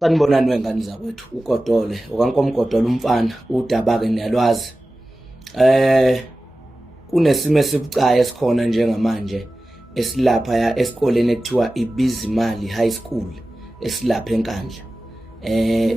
Sanibonani wengane zakwethu uGodole okaNkomgodolo umfana udaba ke niyalwazi. Kunesimo esibucayi esikhona njengamanje esilapha ya esikoleni ekuthiwa iBizimali High School esilapha eNkandla.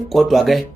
Kodwa ke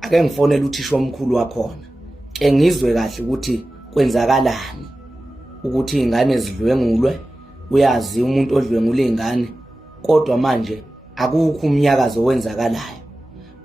ake ngifonele uthisha omkhulu wakhona. Ke ngizwe kahle ukuthi kwenzakalani ukuthi izingane zidlwengulwe, uyazi umuntu odlwengula izingane kodwa manje akukho umnyakazo wenzakalayo.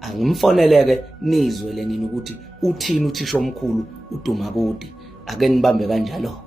Angimfoneleke nizwe nini ukuthi uthini uthisha omkhulu uDumakude. Ake nibambe kanjalo.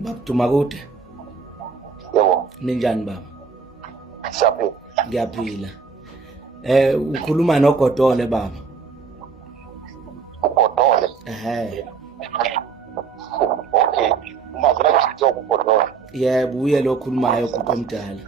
Baba Dumakude. Yebo. Ninjani baba? Siyaphila. Ngiyaphila. Ukhuluma noGodole baba. uGodole. Okay. Mavela kusizo uGodole. Yebo, uye lo khulumayo ubhuti omdala.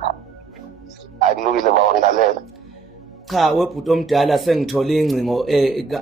Akulungile bawangalela. Cha, webhuti omdala sengithole ingcingo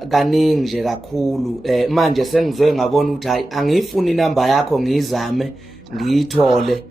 kaningi nje kakhulu. Manje sengizwe ngabona ukuthi hayi angifuni inamba yakho ngizame ngiyithole.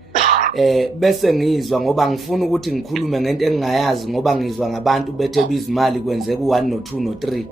Bese ngizwa ngoba ngifuna ukuthi ngikhulume ngento engingayazi ngoba ngizwa ngabantu bethe bizimali kwenzeka u1 no2 no3.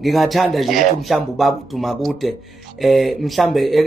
Ngingathanda nje ukuthi mhlawumbe ubaba uDumakude mhlambe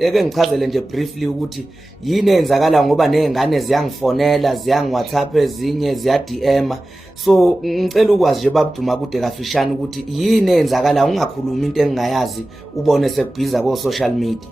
eke ngichazele nje briefly ukuthi yini enzakala ngoba nezingane ziyangifonela, ziyangi-WhatsApp, ezinye ziya DM. So ngicela ukwazi nje baba Dumakude kafishane ukuthi yini enzakala, ungakhuluma into engingayazi ubone sekubhiza ko social media.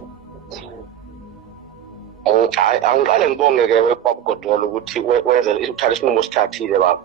Hayi angiqale ngibonge ke baba Godolo ukuthi wenze uthatha isinqumo sithathile baba.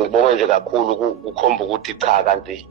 Ngibonge nje kakhulu ukukhomba ukuthi cha kanti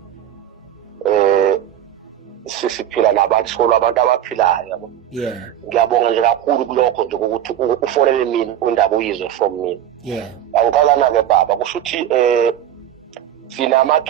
sisiphila nabantu solo abantu abaphilayo yabo. Yeah. Ngiyabonga nje kakhulu kulokho nje ukuthi ufonele mina undaba uyizwe from mina. Yeah. Angiqala ke baba kusho ukuthi sinama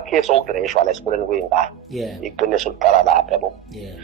case okudreshwa la esikoleni kwezingane. Yeah. Iqiniso liqala lapha yabo. Yeah.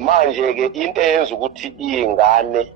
Manje ke into eyenza ukuthi izingane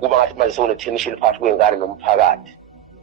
kuba ngathi manje sone tension phakathi kwezingane nomphakathi.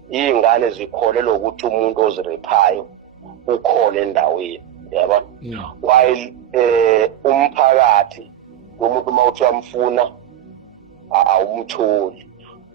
Izingane zikholelwa ukuthi umuntu ozirephayo ukhona endaweni yabo. While umphakathi umuntu mawuthi uyamfuna awumtholi.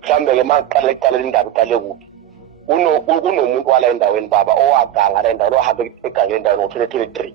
Mhlambe ke maqala indaba iqale kuphi? Kunomuntu wala endaweni baba owaganga la endaweni ohamba egangeni endaweni ngo2023.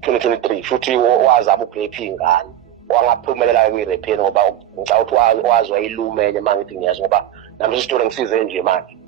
2023 futhi wazama ukurepha ingane wangaphumelela kuyirephe ngoba ngicabanga wazwa ilumenye mangithi ngiyazi ngoba nami isitori ngisize nje manje.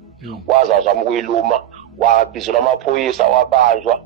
Wazama ukuyiluma wabizela amaphoyisa wabanjwa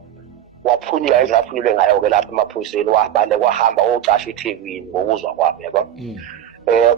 waphunywa izaphunyulwe ngayo ke lapha emaphoyiseni wabale kwahamba ocasha eThekwini ngokuzwa kwami yabo.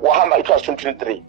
Wahamba i2023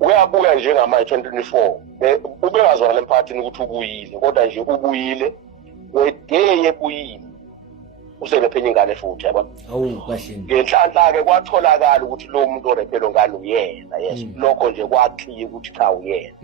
uyabuya njengamanje 2024 ubengazwana lemphakathini ukuthi ubuyile kodwa nje ubuyile wedeye kuyini uselephenye ingane futhi yabo. Awu kahle. Ngenhlanhla ke kwatholakala ukuthi lo muntu orephelo ngane uyena. Yes, lokho nje kwakhiye ukuthi cha uyena.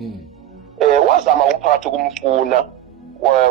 Wazama umphakathi kumfuna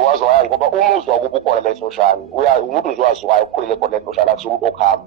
wazwaya ngoba umuzwa kuba ukhona le social umuntu nje waziwayo ukukhulile khona le social akusumuntu okhamba.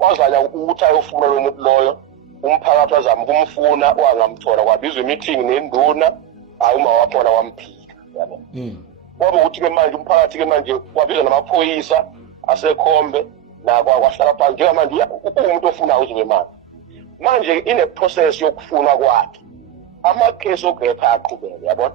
Wazanya ukuthi ayofuna lo muntu loyo umphakathi wazama kumfuna wangamthola kwabizwa meeting nenduna uma wakhona wamphika yabo. Ngoba ukuthi ke manje umphakathi ke manje kwabizwa namaphoyisa asekhombe na kwahlala phansi njengamanje umuntu ofuna uziwe imali. Manje ine process yokufuna kwakhe. Ama-case okurepha aqhubeke yabona.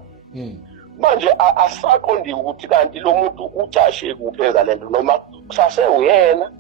Manje asaqondi ukuthi kanti lo muntu ucashe kuphenza lento noma kusase uyena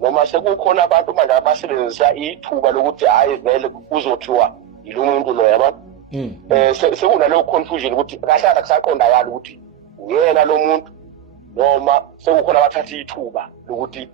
noma sekukhona abantu manje abasebenzisa ithuba lokuthi hayi vele kuzothiwa yilo muntu lo yabona. Sekunaleyo confusion ukuthi kahle akusaqondakala ukuthi uyena lo muntu noma sekukhona abathatha ithuba lokuthi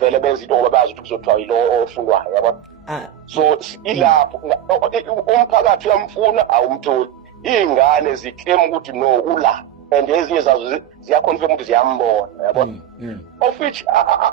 vele benza into ngoba bazi ukuthi kuzothiwa yilo ofunwayo yabona. So ilapho umphakathi uyamfuna awumtholi. Izingane ziclaim ukuthi no ula and ezinye zazo ziyaconfirm ukuthi ziyambona yabona. Of which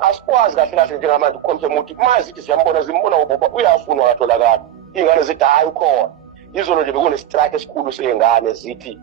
asikwazi kahle kahle njengamanje uconfirm ukuthi mazithi ziyambona zimbona ngoba uyafunwa katholakala. Izingane zithi hayi ukhona. Izolo nje bekune strike esikhulu sezingane zithi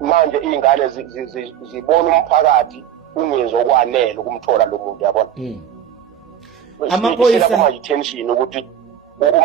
manje iy'ngane zibona umphakathi ungenzi okwanele ukumthola lo muntu yabona. Amaphoyisa manje tension ukuthi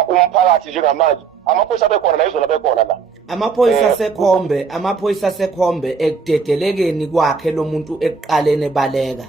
umphakathi njengamanje amaphoyisa abekhona la izolo abekhona la. Amaphoyisa sekhombe ekudedelekeni kwakhe lo muntu ekuqaleni ebaleka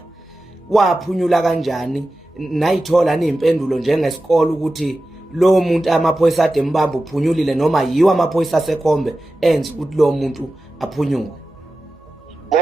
waphunyula kanjani nayithola nimpendulo njengesikole ukuthi lo muntu amaphoyisa ade mbamba uphunyulile noma yiwo amaphoyisa sekhombe enze ukuthi lo muntu aphunyuke.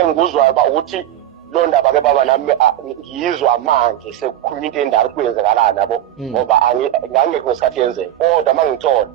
Ngikuzwa ukuthi lo ndaba ke baba nami ngiyizwa manje sekukhuluma into endala kuyenzakalana yabo ngoba ngangekho ngesikhathi yenzeka kodwa mangithola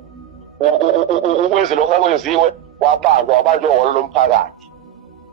ukwenze lokho akwenziwe wabanjwe ehholo lomphakathi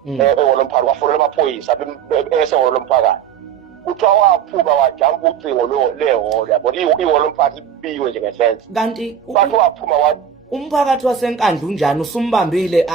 ehholo lomphakathi kwafonela amaphoyisa esehholo lomphakathi kuthiwa waphuka wajampa ucingo lehholo yabo ihholo lomphakathi libiwe nje ngesense kanti bathi waphuma umphakathi wasenkandla unjani usumbambile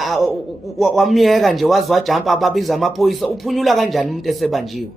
wamyeka nje wazi wajampa ababiza amaphoyisa uphunyula kanjani umuntu esebanjiwe?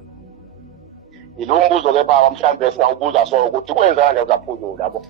Yilo mbuzo ke baba mhlambe singawubuza so ukuthi kwenzeka nje uzaphunyula yabo.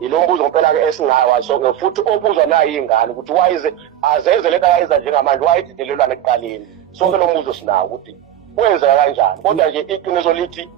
Yilo mbuzo ngempela ke esingawa so futhi obuzwa nayo ingane ukuthi wayize azenze lento akayenza njengamanje wayididelelwana ekuqaleni. Sonke lo mbuzo sinawo ukuthi kwenzeka kanjani kodwa nje iqiniso lithi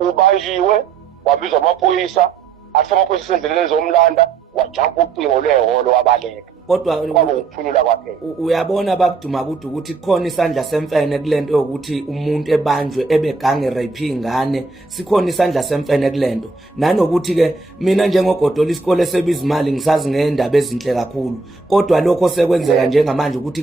ubanjiwe wabizwa amaphoyisa athi amaphoyisa endleleni zomlanda wajampa ucingo lehholo wabaleka kodwa ukuphunyula kwakhe. Uyabona babuduma ukuthi khona isandla semfene kulento yokuthi umuntu ebanjwe ebegange rape ingane sikhona isandla semfene kulento nanokuthi ke mina njengogodola isikole sebiza imali ngisazi ngendaba ezinhle kakhulu kodwa lokho sekwenzeka njengamanje ukuthi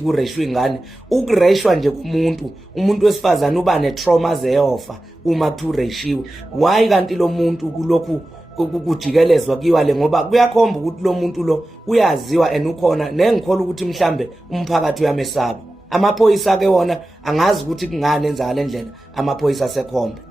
kureshwe ingane ukureshwa nje umuntu wesifazana uba netrauma zeyofa uma kureshiwe why kanti lo muntu kulokhu kujikelezwa kiwale ngoba kuyakhomba ukuthi lo muntu lo uyaziwa enukhona nengikhola ukuthi mhlambe umphakathi uyamesaba. Amaphoyisa ke wona angazi ukuthi kungane enza ngalendlela amaphoyisa sekhombe.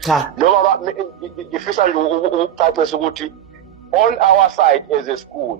Cha noma ngifisa nje ukucacisa ukuthi on our side as a school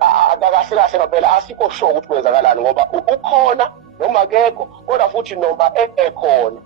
akakahle kahle ngempela asikho sure ukuthi kwenzakalani ngoba ukhona noma akekho kodwa futhi noma ekhona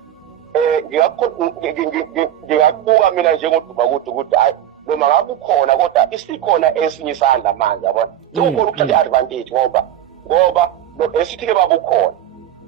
ngingakubuka mina njengoduma ukuthi hayi noma ngabe ukhona kodwa isikhona esinye isandla manje yabona ukukhona ukuthatha i-advantage ngoba esithi ke baba ukhona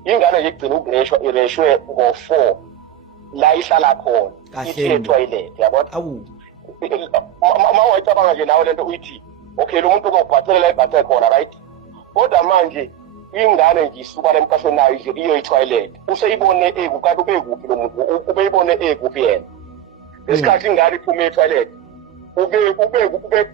ingane nje igcina ukureshwa ireshwe ngo-4 la ihlala khona ithe toilet yabona uma wayicabanga nje nawe lento uyithi okay lo muntu kokubhacelela ibhace khona right kodwa manje ingane nje isuka la emkhahlweni nayo nje iyo i-toilet useyibone kanti ubekuphi lo muntu ubeyibone ekuphi yena lesikhathi ingane iphuma e-toilet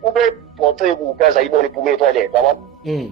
ubebhoce kuphi azayibona iphuma e-toilet yabona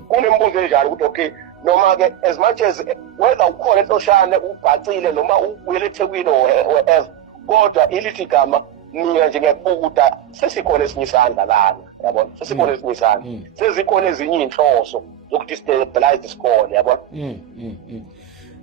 kunembuzo enjalo ukuthi okay noma ke as much as whether ukhona enhloshane ubhacile noma ubuyele eThekwini whatever kodwa ilithi gama mina nje ngiyakubuka sesikhona esinye isandla lana yabona sesikhona esinye isandla sezikhona ezinye inhloso zokuthi stabilize isikole yabona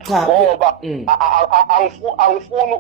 cha ngoba angifuni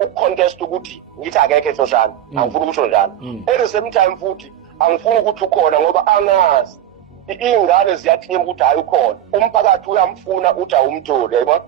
ukucontest ukuthi ngithi akekho enhloshane angifuni ukusho njalo at the same time futhi angifuni ukuthi ukhona ngoba angazi ingane ziyathina ukuthi hayi ukhona umphakathi uyamfuna uthi awumtholi yabona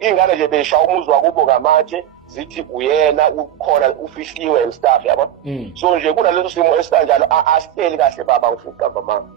ingane nje beshaya umuzi wakubo ngamatshe zithi uyena ukhona ufihliwe and stuff yabona so nje kunaleso simo esikanjalo asiteli kahle baba ngifuna ukugamba mama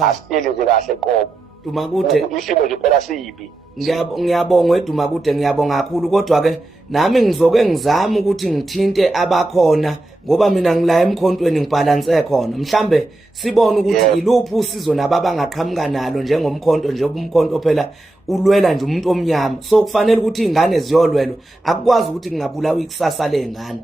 asiteli nje kahle qobo Dumakude isimo nje phela siyibi. Ngiyabonga Dumakude ngiyabonga kakhulu kodwa ke nami ngizoke ngizama ukuthi ngithinte abakhona ngoba mina ngila emkhontweni ngibhalanse khona mhlambe sibone ukuthi iluphi usizo nababangaqhamuka nalo njengomkhonto nje umkhonto phela ulwela nje umuntu omnyama so kufanele ukuthi izingane ziyolwelwa akukwazi ukuthi ngingabulawa ikusasa lezingane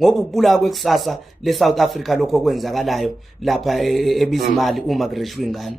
ngoba ukubulawa kwekusasa le South Africa lokho kwenzakalayo lapha ebizimali uma kureshwe ingane.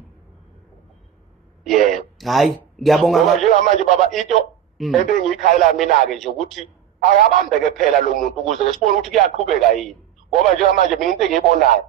Hayi ngiyabonga njengamanje baba into ebengiyikhayela mina ke nje ukuthi akabambeke phela lo muntu ukuze sibone ukuthi kuyaqhubeka yini ngoba njengamanje mina into engiyibonayo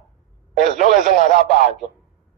as long as engakabanjwa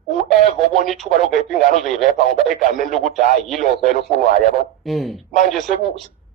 uever ubona ithuba lokurepa ingane uzoyirepa ngoba egameni lokuthi hayi yilo vele ofunwayo yabo manje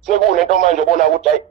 sekunento manje ubona ukuthi hayi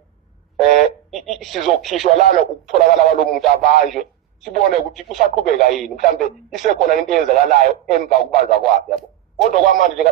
sizokhishwa lana ukutholakala kwalomuntu abanjwe sibone ukuthi kusaqhubeka yini mhlambe isekhona into eyenzakalayo emva kokubanjwa kwakhe yabo kodwa kwamanje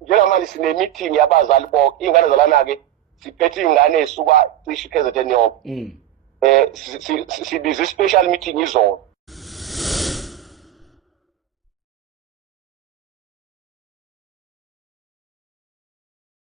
njengamanje sine meeting yabazali bonke ingane zalana ke siphethe ingane esuka cishe KZN yonke sibiza special meeting izolo